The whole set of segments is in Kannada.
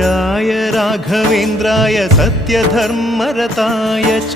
पूज्याय राघवेन्द्राय सत्यधर्मरताय च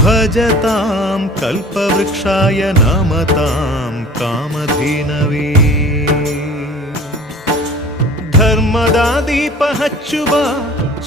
भजतां कल्पवृक्षाय नमतां कामधेनवे ಧರ್ಮದ ದೀಪ ಹಚ್ಚುವ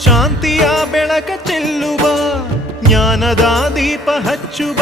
ಶಾಂತಿಯ ಬೆಳಕ ಚೆಲ್ಲುವ ಜ್ಞಾನದ ದೀಪ ಹಚ್ಚುವ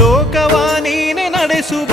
ಲೋಕವ ನೀನೆ ನಡೆಸುವ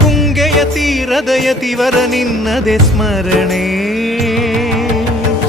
ತುಂಗೆಯ ತೀರದ ಯತಿವರ ನಿನ್ನದೆ ಸ್ಮರಣೆ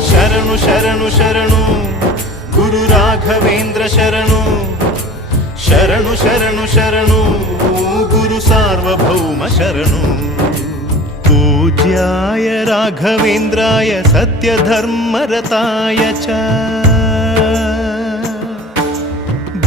ಶರಣು ಶರಣು ಶರಣು ಗುರು ರಾಘವೇಂದ್ರ ಶರಣು ಶರಣು ಶರಣು ಶರಣು ಗುರು ಸಾರ್ವಭೌಮ ಶರಣು पूज्याय राघवेन्द्राय सत्यधर्मरताय च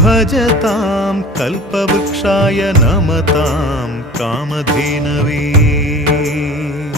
भजतां कल्पवृक्षाय नमतां कामधेनवे